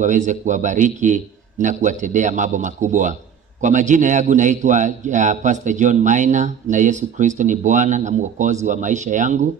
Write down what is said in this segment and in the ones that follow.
wetu waweze kuwabariki na kuwatendea mambo makubwa. Kwa majina yangu naitwa Pastor John Maina, na Yesu Kristo ni Bwana na Mwokozi wa maisha yangu,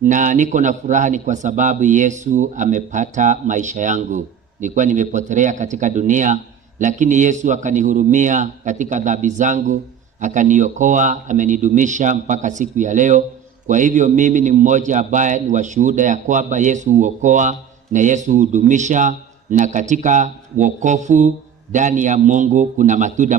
na niko na furaha ni kwa sababu Yesu amepata maisha yangu. Nilikuwa nimepotelea katika dunia, lakini Yesu akanihurumia katika dhambi zangu, akaniokoa, amenidumisha mpaka siku ya leo. Kwa hivyo mimi ni mmoja ambaye ni washuhuda ya kwamba Yesu huokoa na Yesu hudumisha, na katika wokovu ndani ya Mungu kuna matunda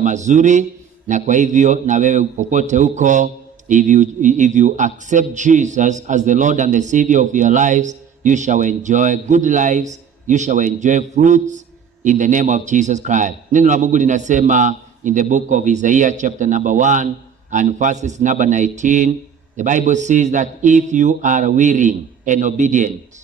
mazuri. Na kwa hivyo na wewe popote uko, if you accept Jesus as the Lord and the Savior of your lives, you shall enjoy good lives, you shall enjoy fruits in the name of Jesus Christ. Neno la Mungu linasema in the book of Isaiah chapter number 1 and verses number 19, the Bible says that if you are willing and obedient,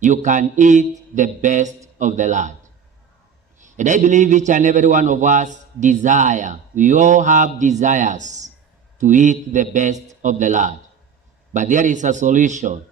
you can eat the best of the land. And I believe each and every one of us desire, we all have desires to eat the best of the land. But there is a solution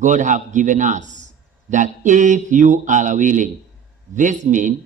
God have given us, that if you are willing, this means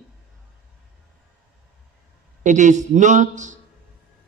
it is not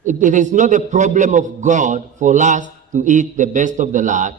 the problem of God for us to eat the best of the land,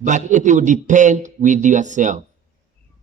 but it will depend with yourself.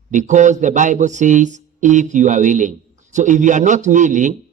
Because the Bible says, if you are willing. So if you are not willing,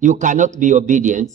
you cannot be obedient.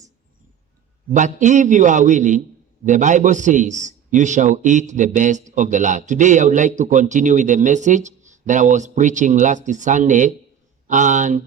But if you are willing, the Bible says, you shall eat the best of the land. Today I would like to continue with the message that I was preaching last Sunday, and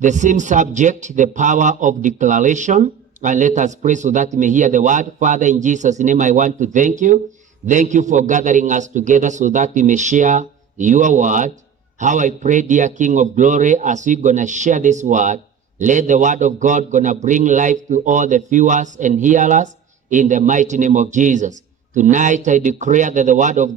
the same subject, the power of declaration. And let us pray so that we may hear the word. Father, in Jesus' name, I want to thank you. Thank you for gathering us together so that we may share your word. How I pray, dear King of glory, as we're going to share this word, let the word of God going to bring life to all the viewers and hearers in the mighty name of Jesus. Tonight, I declare that the word of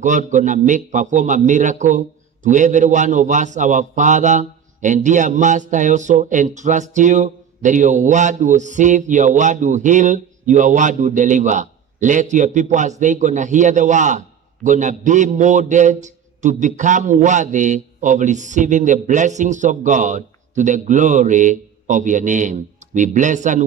God going to perform a miracle to every one of us, our Father. And dear Master, I also entrust you that your word will save, your word will heal, your word will deliver. Let your people, as they gonna hear the word, gonna be molded to become worthy of receiving the blessings of God to the glory of your name. We bless and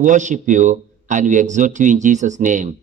worship you, and we exalt you in Jesus' name.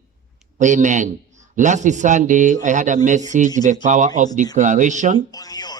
Amen. Last Sunday, I had a message, the power of declaration.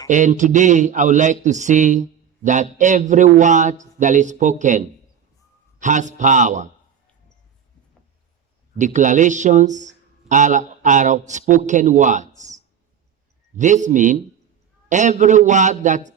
And today, I would like to say that every word that is spoken has power. Declarations are spoken words. This means every word that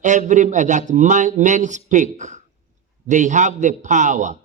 men speak, they have the power.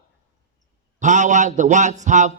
The words have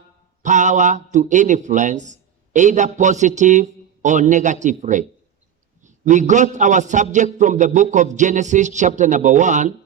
power to influence either positive or negatively. We got our subject from the book of Genesis chapter number 1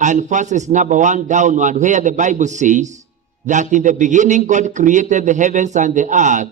and verses number 1 downward, where the Bible says that in the beginning God created the heavens and the earth.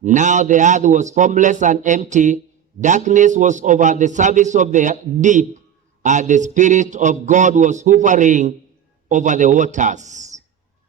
Now the earth was formless and empty. Darkness was over the surface of the deep, and the Spirit of God was hovering over the waters.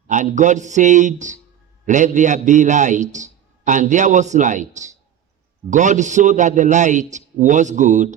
And God said, let there be light, and there was light. God saw that the light was good.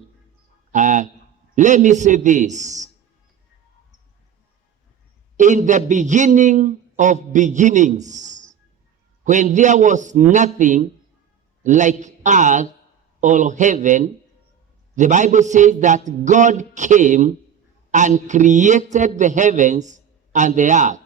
Let me say this. In the beginning of beginnings, when there was nothing like earth or heaven, the Bible says that God came and created the heavens and the earth.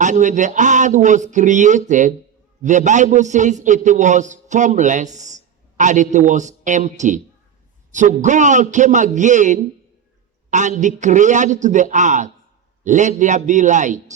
And when the earth was created, the Bible says it was formless and it was empty. So God came again and declared to the earth, let there be light.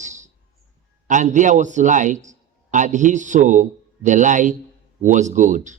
And there was light, and he saw the light was good.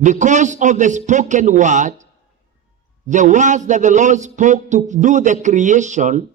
Because of the spoken word, the words that the Lord spoke to do the creation,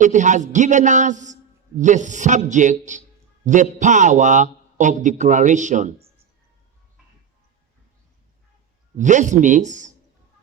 it has given us the subject, the power of declaration. This means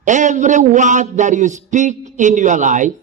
every word that you speak in your life,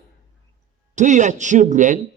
to your children,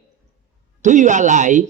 to your life,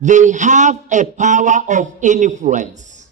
they have a power of influence.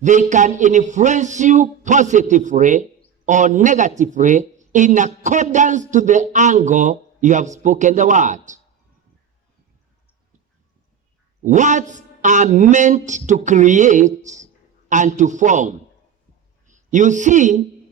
They can influence you positively or negatively in accordance to the angle you have spoken the word. Words are meant to create and to form. You see,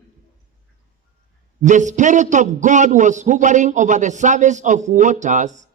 the Spirit of God was hovering over the surface of waters,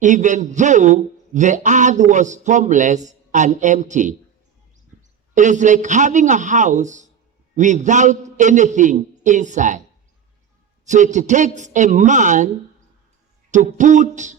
even though the earth was formless and empty. It is like having a house without anything inside. So it takes a man to put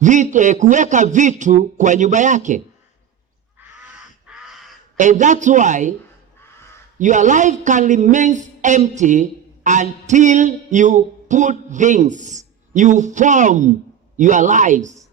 kuweka vitu kwa nyumba yake. And that's why your life can remain empty until you put things, you form your lives.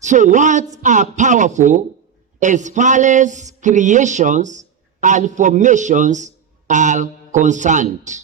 So words are powerful as far as creations and formations are concerned.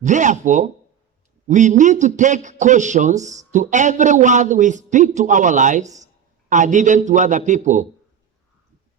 Therefore, we need to take cautions to every word we speak to our lives and even to other people.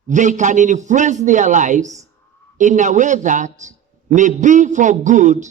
They can influence their lives in a way that may be for good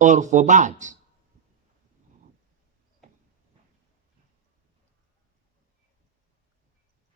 or for bad.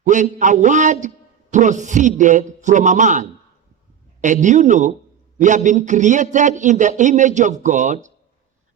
When a word proceeded from a man, and you know, we have been created in the image of God,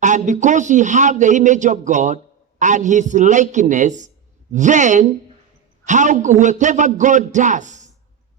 and because we have the image of God and his likeness, then whatever God does,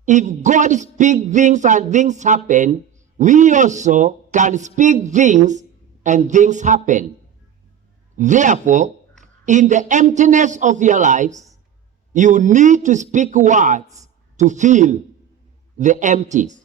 if God speaks things and things happen, we also can speak things and things happen. Therefore, in the emptiness of your lives, you need to speak words to fill the empties.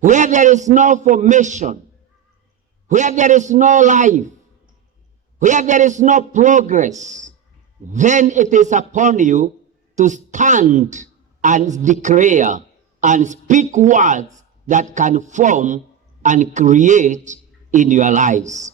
Where there is no formation, where there is no life, where there is no progress, then it is upon you to stand and declare and speak words that can form and create in your lives.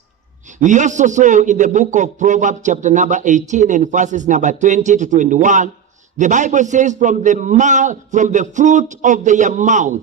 We also saw in the book of Proverbs chapter number 18 and verses number 20 to 21, the Bible says, from the fruit of their mouth,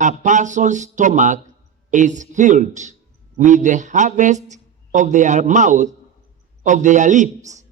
a person's stomach is filled. With the harvest of their mouth, of their lips,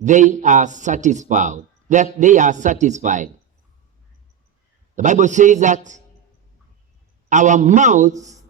they are satisfied. That they are satisfied. The Bible says that our mouths,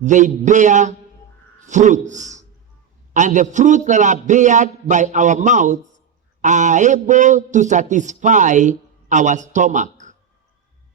they bear fruits. And the fruits that are bared by our mouths are able to satisfy our stomach.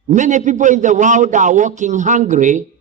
Many people in the world are walking hungry,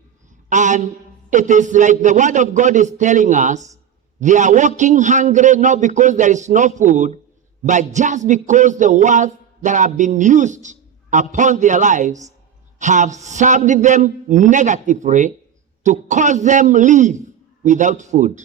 and it is like the word of God is telling us, they are walking hungry not because there is no food, but just because the words that have been used upon their lives have served them negatively to cause them live without food.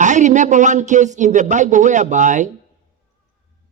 I remember one case in the Bible whereby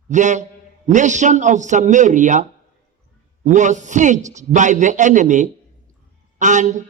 the nation of Samaria was sieged by the enemy, and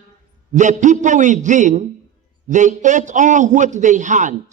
the people within, they ate all what they had,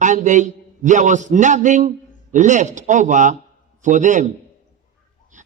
and there was nothing left over for them.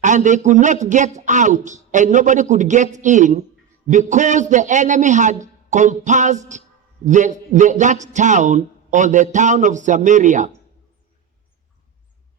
And they could not get out, and nobody could get in, because the enemy had compassed that town, or the town of Samaria.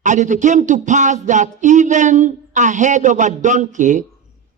And it came to pass that even a head of a donkey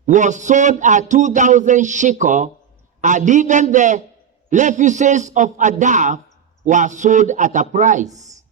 was sold at 2,000 shekel, and even the refuses of a dove were sold at a price.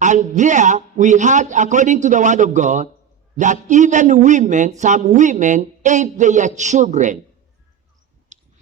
And there we had, according to the word of God, that even women, some women ate their children.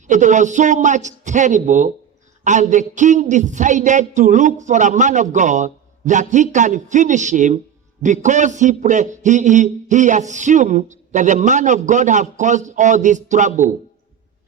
It was so much terrible, and the king decided to look for a man of God that he can finish him, because he assumed that the man of God have caused all this trouble.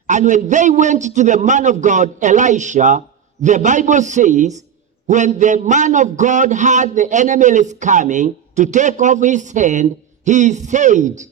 And when they went to the man of God, Elisha, the Bible says, when the man of God heard the enemy is coming to take off his hand, he said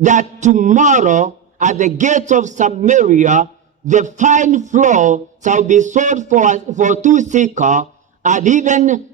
that tomorrow at the gates of Samaria, the fine flour shall be sold for 2 shekel, And even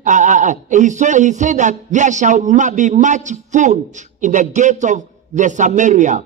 he said that there shall be much food in the gate of the Samaria.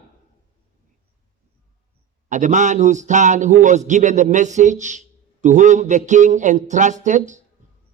And the man who was given the message, to whom the king entrusted,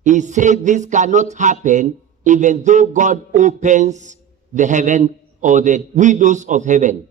he said this cannot happen even though God opens the heaven or the windows of heaven.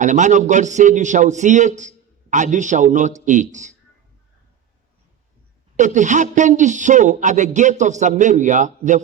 And the man of God said, you shall see it and you shall not eat. It happened so at the gate of Samaria the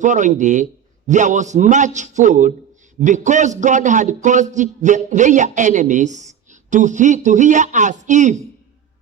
following day. There was much food because God had caused their enemies to hear as if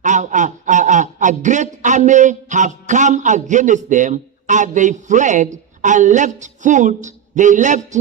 a great army have come against them, and they fled and left food. They left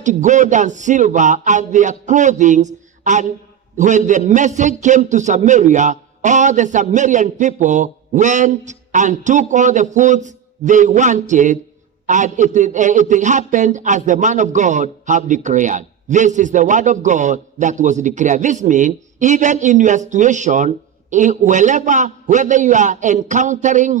gold and silver and their clothing. And when the message came to Samaria, all the Samaritan people went and took all the foods they wanted, and it happened as the man of God have declared. This is the word of God that was declared. This means even in your situation, whether you are encountering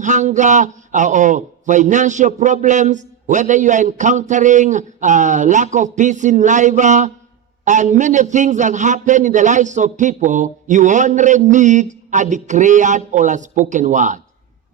hunger or financial problems, whether you are encountering lack of peace in life, and many things that happen in the lives of people, you only need a declared or a spoken word.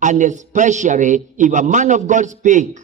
And especially if a man of God speaks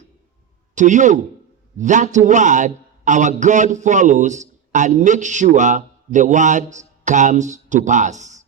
to you, that word our God follows and makes sure the word comes to pass.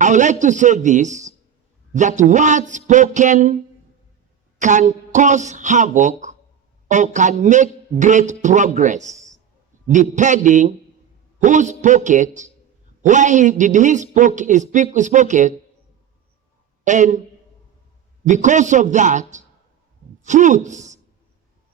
I would like to say this, that words spoken can cause havoc or can make great progress, depending who spoke it, why he spoke it, and because of that, fruits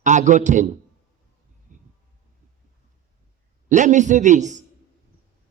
are gotten. Let me say this.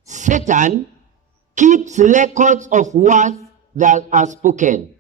Satan keeps records of words that are spoken.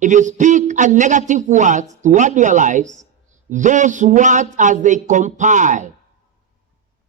If you speak a negative words toward your lives, those words as they compile,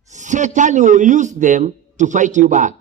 Satan will use them to fight you back.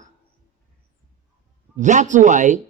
That's why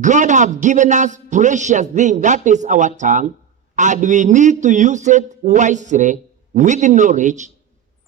God has given us precious thing, that is our tongue, and we need to use it wisely with knowledge,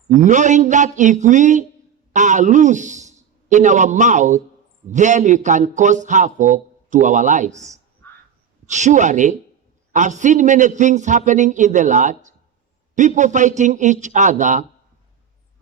knowing that if we are loose in our mouth, then we can cause havoc to our lives. Surely, I've seen many things happening in the land, people fighting each other,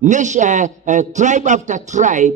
tribe after tribe,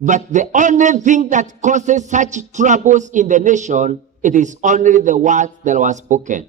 but the only thing that causes such troubles in the nation, it is only the words that were spoken.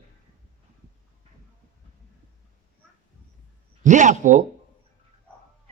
Therefore,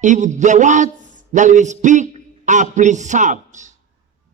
if the words that we speak are preserved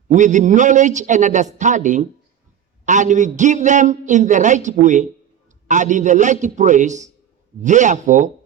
with knowledge and understanding, and we give them in the right way and in the right place, therefore,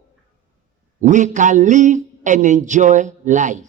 we can live and enjoy life.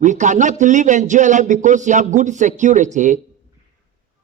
We cannot live and enjoy life because you have good security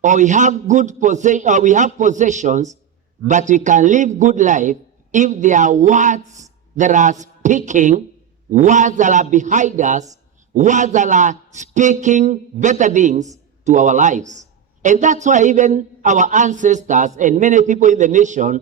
or we have possessions, but we can live good life if there are words that are speaking, words that are behind us, words that are speaking better things to our lives. And that's why even our ancestors and many people in the nation,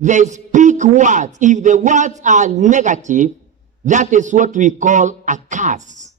they speak words. If the words are negative, that is what we call a curse.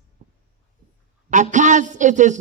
A curse, it is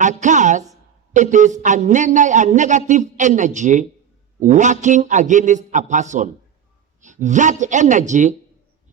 a curse, it is a negative energy working against a person. That energy,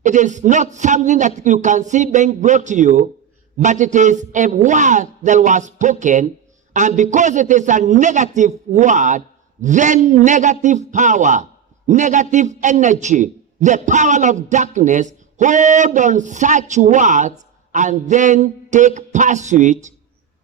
it is not something that you can see being brought to you, but it is a word that was spoken, and because it is a negative word, then negative power, negative energy, the power of darkness, hold on such words and then take pursuit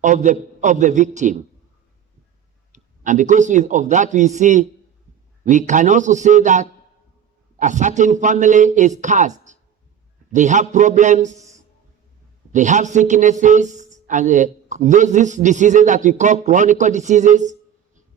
of the victim. And because of that, we can also say that a certain family is cursed. They have problems, they have sicknesses, and these diseases that we call chronic diseases,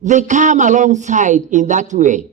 they come alongside in that way,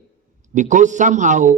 because somehow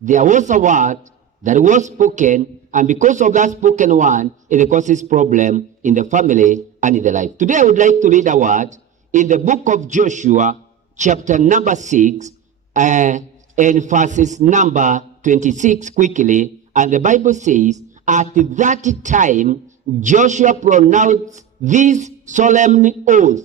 there was a word that was spoken, and because of that spoken one, it causes problem in the family and in the life. Today I would like to read a word in the book of Joshua, chapter number 6, and verses number 26 quickly. And the Bible says, at that time Joshua pronounced this solemn oath: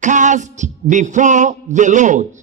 cast before the Lord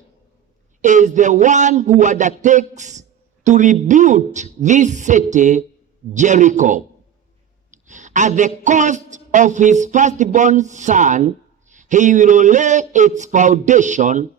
is the one who undertakes to rebuild this city, Jericho. At the cost of his firstborn son, he will lay its foundation.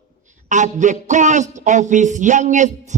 At the cost of his youngest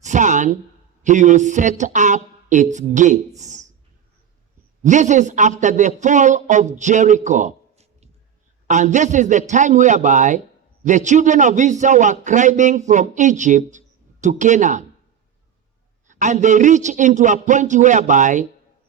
son, he will set up its gates. This is after the fall of Jericho. And this is the time whereby the children of Israel were climbing from Egypt to Canaan. And they reached into a point whereby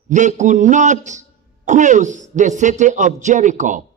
they could not cross the city of Jericho.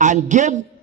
And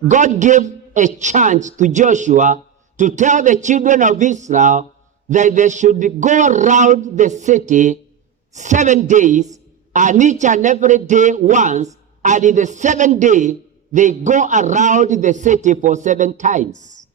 God gave a chance to Joshua to tell the children of Israel that they should go around the city 7 days, and each and every day once, and in the 7th day, they go around the city for 7 times.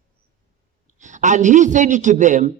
And he said to them,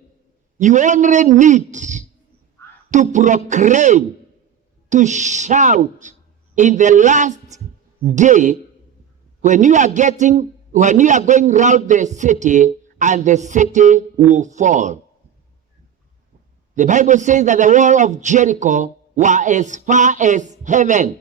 you only need to proclaim, to shout in the last day when you are going around the city, and the city will fall. The Bible says that the wall of Jericho were as far as heaven,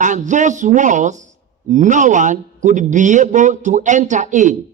and those walls no one could be able to enter in.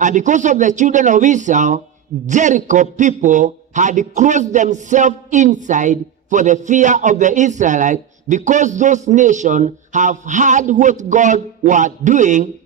And because of the children of Israel, Jericho people had closed themselves inside for the fear of the Israelites, because those nations have heard what God was doing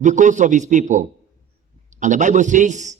because of his people. And the Bible says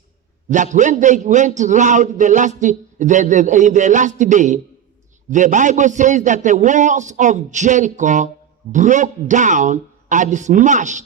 that when they went around in the last day, the Bible says that the walls of Jericho broke down and smashed.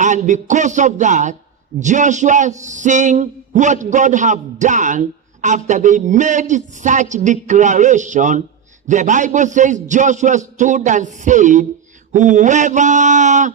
And because of that, Joshua, seeing what God have done, after they made such declaration, the Bible says Joshua stood and said, whoever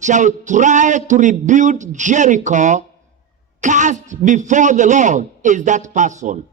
shall try to rebuild Jericho, cast before the Lord is that person.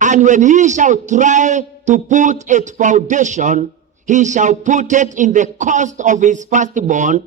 And when he shall try to put its foundation, he shall put it in the cost of his firstborn,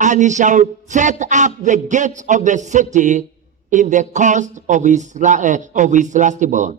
and he shall set up the gates of the city in the cost of his lastborn,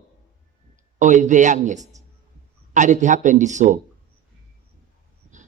or the youngest. And it happened so.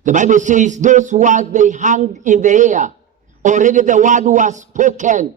The Bible says those words, they hung in the air. Already the word was spoken.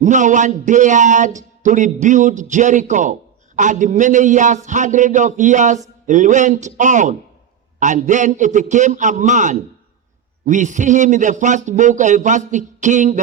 No one dared to rebuild Jericho. And many years, hundreds of years went on. And then it came a man. We see him in the first book of the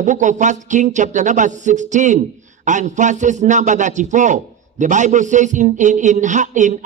book of 1 King, chapter number 16, and verses number 34. The Bible says in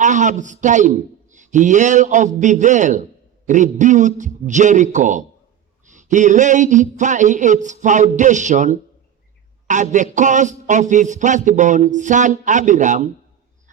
Ahab's time, Hiel of Bethel rebuilt Jericho. He laid its foundation at the cost of his firstborn son Abiram,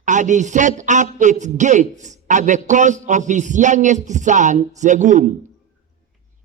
and he set up its gates at the cost of his youngest son Segum,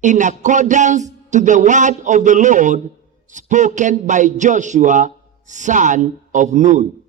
in accordance to the word of the Lord spoken by Joshua, son of Nun.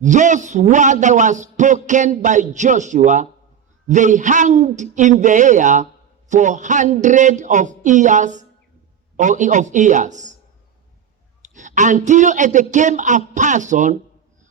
Those words that were spoken by Joshua, they hung in the air for hundreds of years, until it came a person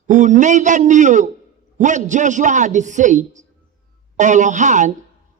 who neither knew what Joshua had said or heard,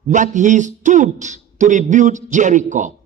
but he stood to rebuild Jericho.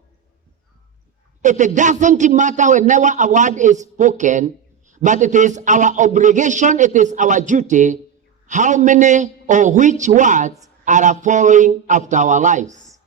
It doesn't matter whenever a word is spoken, but it is our obligation, it is our duty, how many or which words are following after our lives.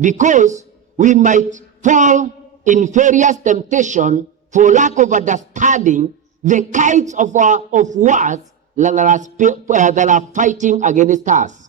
Because we might fall in various temptations for lack of understanding the kinds of words that are fighting against us.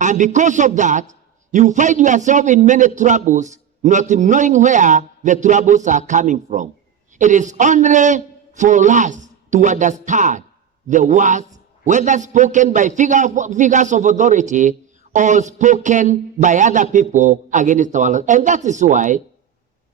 And because of that, you find yourself in many troubles, not knowing where the troubles are coming from. It is only for us to understand the words, whether spoken by figures of authority or spoken by other people against our Lord. And that is why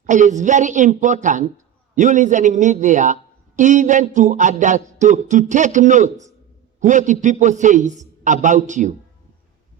it is very important, you listening me there, even to take note what the people says about you.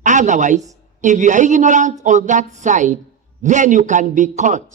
Otherwise, if you are ignorant on that side, then you can be caught.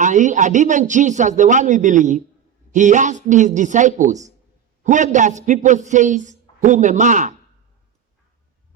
And even Jesus, the one we believe, he asked his disciples, what does people say, whom am I?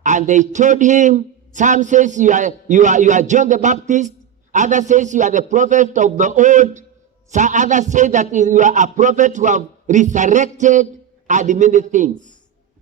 And they told him, some says you are John the Baptist, others says you are the prophet of the old, some others say that you are a prophet who have resurrected, and many things.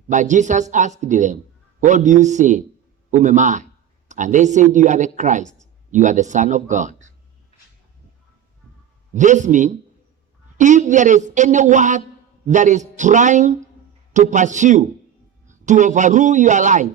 But Jesus asked them, what do you say? Whom am I? And they said, you are the Christ, you are the Son of God. This means, if there is any word that is trying to pursue, to overrule your life,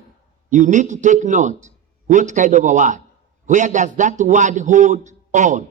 you need to take note. What kind of a word? Where does that word hold on?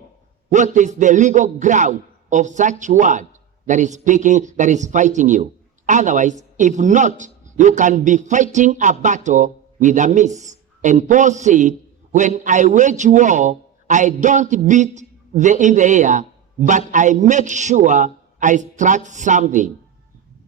What is the legal ground of such word that is speaking, that is fighting you? Otherwise, if not, you can be fighting a battle with a miss. And Paul said, when I wage war, I don't beat in the air, but I make sure I strike something.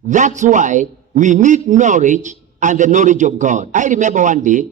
That's why we need knowledge and the knowledge of God. I remember one day,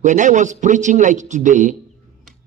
when I was preaching like today,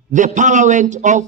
the power went off,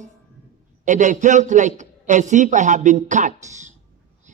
and I felt like as if I had been cut.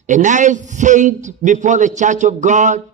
And I said before the church of God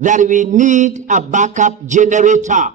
that we need a backup generator.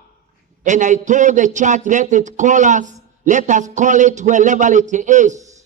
And I told the church, let us call it wherever it is.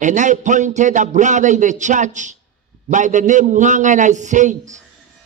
And I pointed a brother in the church by the name Nganga, and I said,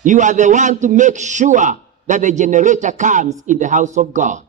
you are the one to make sure that the generator comes in the house of God.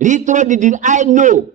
Little did I know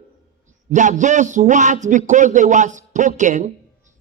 that those words, because they were spoken,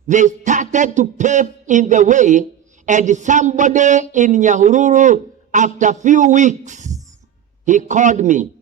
they started to pave in the way, and somebody in Nyahururu, after a few weeks, he called me.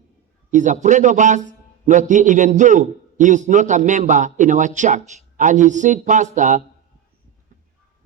He's afraid of us, even though he is not a member in our church. And he said, Pastor,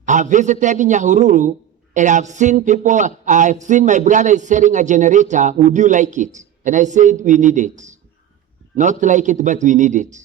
I visited Nyahururu, and I've seen my brother is selling a generator. Would you like it? And I said, we need it. Not like it, but we need it.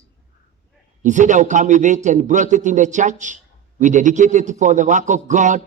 He said, I'll come with it, and brought it in the church. We dedicated it for the work of God.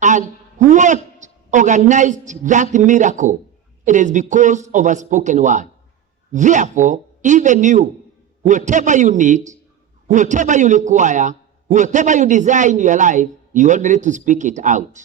And what organized that miracle? It is because of a spoken word. Therefore, even you, whatever you need, whatever you require, whatever you desire in your life, you only need to speak it out.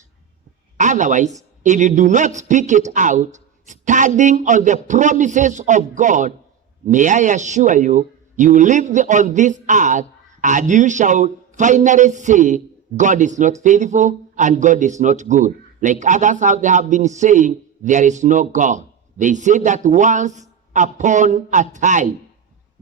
Otherwise, if you do not speak it out, standing on the promises of God, may I assure you, you live on this earth, and you shall finally say, God is not faithful and God is not good. Like others have been saying, there is no God. They say that once upon a time,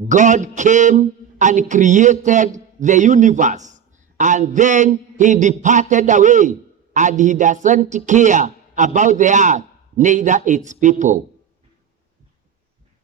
God came and created the universe, and then he departed away, and he doesn't care about the earth, neither its people.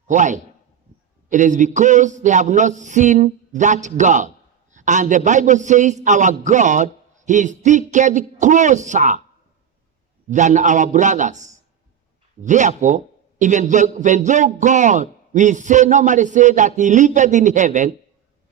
Why? It is because they have not seen that God. And the Bible says our God, he is sticked closer than our brothers. Therefore, even though God, we normally say that he lived in heaven,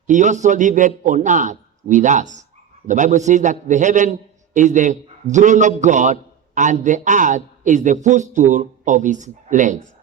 he also lived on earth with us. The Bible says that the heaven is the throne of God, and the earth is the footstool of his legs.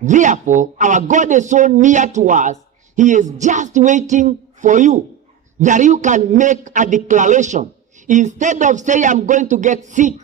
Therefore, our God is so near to us, he is just waiting for you, that you can make a declaration. Instead of saying, I'm going to get sick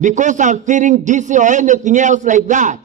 because I'm feeling dizzy or anything else like that,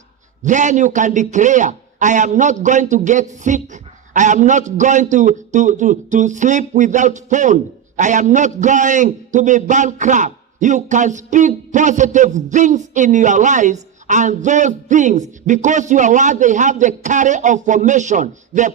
then you can declare, I am not going to get sick. I am not going to sleep without phone. I am not going to be bankrupt. You can speak positive things in your lives, and those things, because your word, they have the carry of formation, the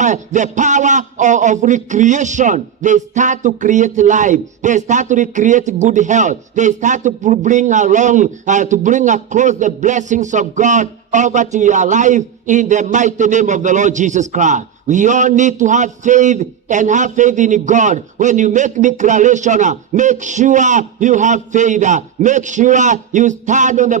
power of recreation. They start to create life. They start to recreate good health. They start to bring across the blessings of God over to your life in the mighty name of the Lord Jesus Christ. We all need to have faith and have faith in God. When you make declaration, make sure you have faith. Make sure you stand on the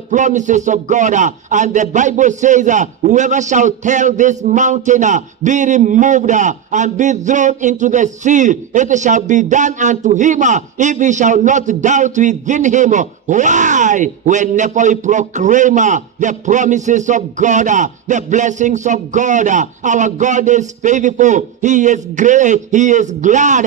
promises of God. And the Bible says, whoever shall tell this mountain, be removed and be thrown into the sea, it shall be done unto him, if he shall not doubt within him. Why? Whenever we proclaim the promises of God, the blessings of God, our God is faithful. He is great. He is glad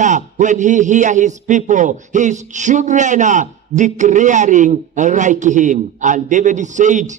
when he hear his people, his children, declaring like him. And David said,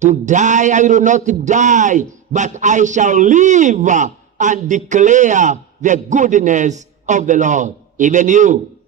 to die I will not die, but I shall live and declare the goodness of the Lord. Even you,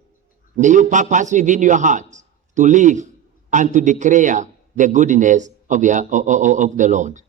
may you purpose within your heart to live and to declare the goodness of the Lord.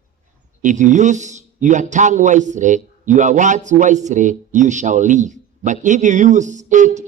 If you use your tongue wisely, your words wisely, you shall live. But if you use it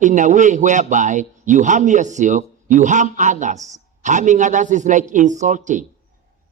in a way whereby you harm yourself, you harm others. Harming others is like insulting.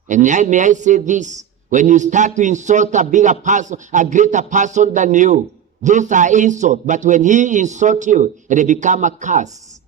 And may I say this, when you start to insult a bigger person, a greater person than you, those are insults. But when he insults you, they become a curse.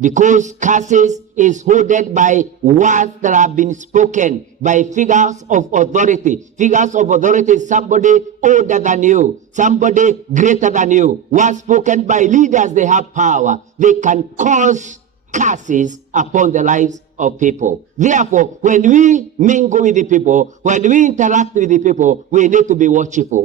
Because curses is hoarded by words that have been spoken by figures of authority. Figures of authority is somebody older than you, somebody greater than you. Words spoken by leaders, they have power. They can cause curses upon the lives of people. Therefore, when we mingle with the people, when we interact with the people, we need to be watchful.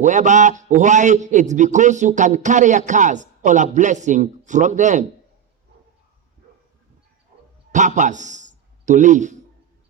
Why? It's because you can carry a curse or a blessing from them. Purpose to live,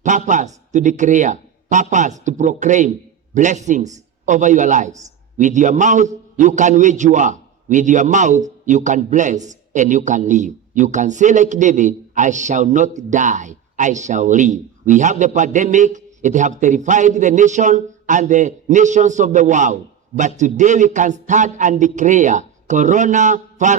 purpose to declare, purpose to proclaim blessings over your lives. With your mouth, you can wage war. With your mouth, you can bless and you can live. You can say like David, I shall not die, I shall live. We have the pandemic, it have terrified the nation and the nations of the world. But today we can start and declare, Corona, far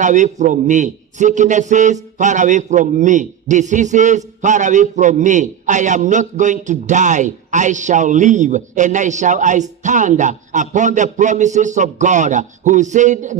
away from me. Sicknesses, far away from me. Diseases, far away from me. I am not going to die. I shall live, and I stand upon the promises of God, who said,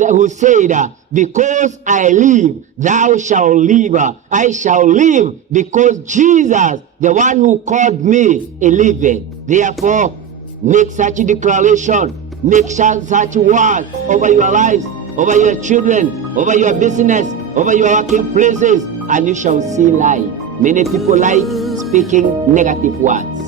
because I live, thou shalt live. I shall live because Jesus, the one who called me, is living. Therefore, make such a declaration, make such words over your lives, over your children, over your business, over your working places, and you shall see light. Many people like speaking negative words.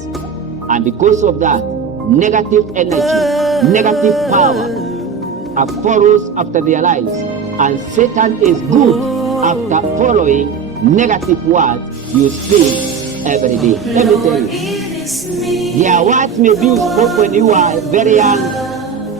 And because of that, negative energy, negative power follows after their lives. And Satan is good after following negative words you speak every day. Let me tell you, their words may be spoken when you are very young,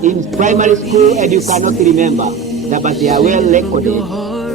in primary school, and you cannot remember that, but they are well recorded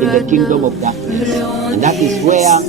in the kingdom of darkness. And that is where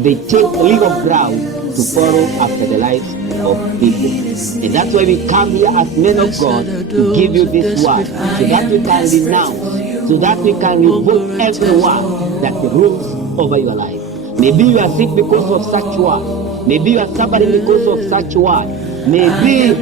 they take legal ground to follow after the lives of people. And that's why we come here as men of God to give you this word, so that we can renounce, so that we can revoke every word that rules over your life. Maybe you are sick because of such word. Maybe you are suffering because of such word. Maybe you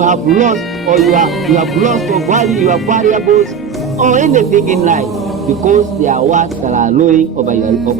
have lost, or you have lost your variables, or anything in life, because there are words that are ruling over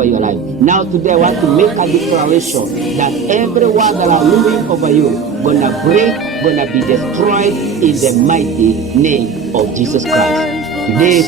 your life. Now today I want to make a declaration that every word that are ruling over you gonna break, gonna be destroyed in the mighty name of Jesus Christ. Today,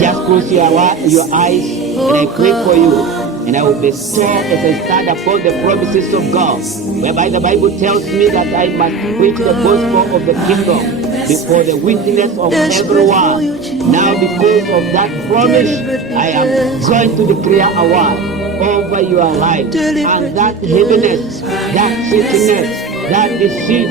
just close your eyes and I pray for you. And I will bestow as I stand upon the promises of God, whereby the Bible tells me that I must preach the gospel of the kingdom before the witness of everyone. Now because of that promise, I am going to declare a word over your life. And that heaviness, that sickness, that disease,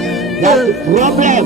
that problem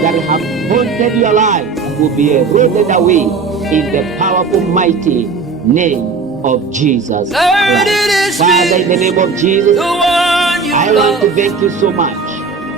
that have haunted your life will be eroded away in the powerful, mighty name of Jesus Christ. Father, in the name of Jesus, I want to thank you so much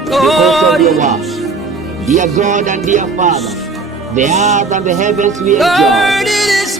because of your word. Dear God and dear Father, the earth and the heavens we enjoy,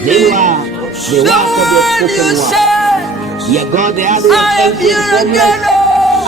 they were the work of your spoken word. Dear God, the earth was empty and formless,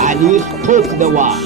and you spoke the word,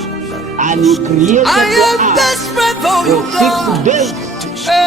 and you created the earth Oh, you for 6 days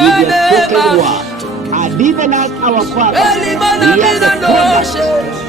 with your spoken word. And even as our Father, we are the product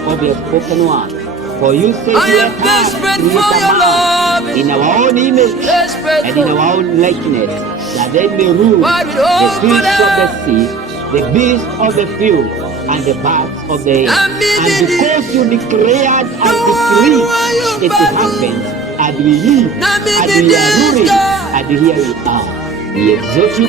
of your spoken word. For you said I you am let us desperate create for a your man love. in our own image Desperate and in for our own likeness, that they may rule Why would the open fish of the up? sea, the beasts of the field, and the birds of the air. I'm And needing because you declared No and one decreed, will you it find. happens, and we live, Now me and be we are this ruling, God. and here we are. We exalt you,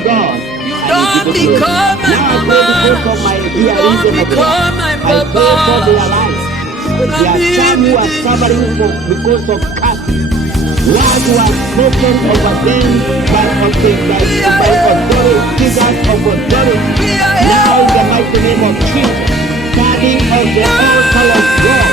God, You and we don't give you glory. become my Now I mama. pray because of my You dear don't reason of life. become my I pray for papa. their lives. There are some who are suffering because of curses. Words were spoken over them by authority, figures of authority. Now in the mighty name of Jesus, standing on the altar of God,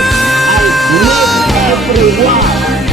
I break every word.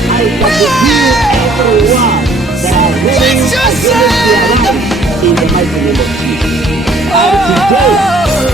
I subdue every word that are going against their life in the mighty name of Jesus. And today,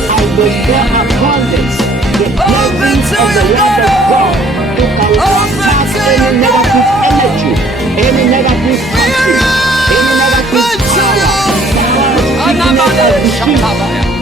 I bestow upon them the blessings of the word of God to counteract any negative energy, any negative forces, any negative power, powers of sickness and disease,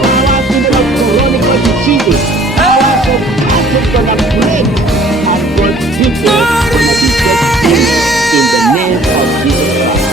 powers even of chronic diseases, powers of acid gonna break, and God's people gonna be set free in the name of Jesus Christ.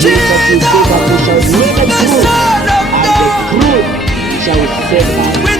Jesus will say that we shall know the truth, and the truth shall set us free.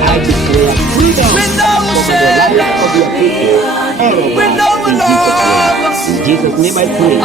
I declare freedom over the life of your people, all of us, in Jesus' name. In Jesus' name I pray.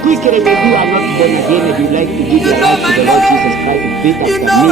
Quickly, if you are not born again and you like to give your life to the Lord Jesus Christ, repeat after me.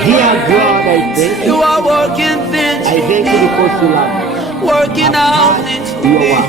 Dear God, I thank you. You are working things. I thank you because you love me. Working out things for Your me. word.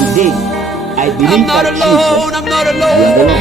Today, I believe I'm not that alone. I'm not Jesus, you are the alone. Lord.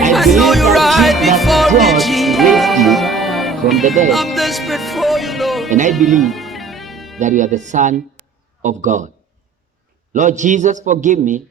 I I believe know you're that right Jesus, before me, God Jesus. raised you from the dead. I'm desperate for you, Lord. And I believe that you are the Son of God. Lord Jesus, forgive me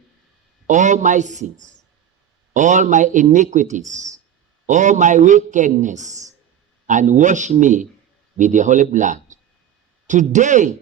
all my sins, all my iniquities, all my wickedness, and wash me with your holy blood. Today,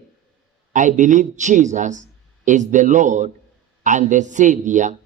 I believe Jesus is the Lord and the Savior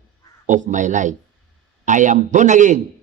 of my life. I am born again.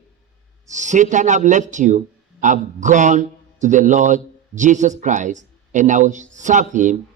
Satan have left you. I've gone to the Lord Jesus Christ, and I will serve him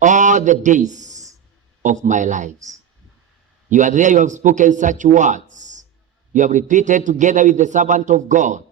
all the days of my life. You are there, you have spoken such words. You have repeated together with the servant of God.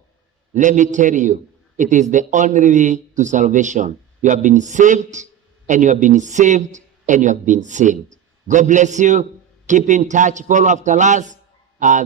Let me tell you, it is the only way to salvation. You have been saved, and you have been saved, and you have been saved. God bless you. Keep in touch. Follow after us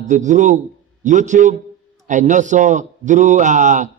through YouTube and also through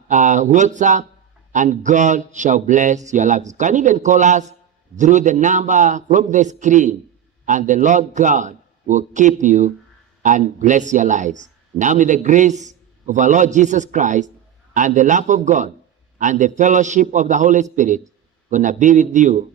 WhatsApp, and God shall bless your lives. You can even call us through the number from the screen, and the Lord God will keep you and bless your lives. Now may the grace of our Lord Jesus Christ and the love of God and the fellowship of the Holy Spirit gonna be with you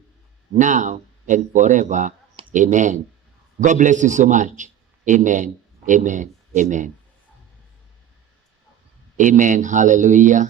now and forever. Amen. God bless you so much. Amen. Amen. Amen. Amen. Hallelujah.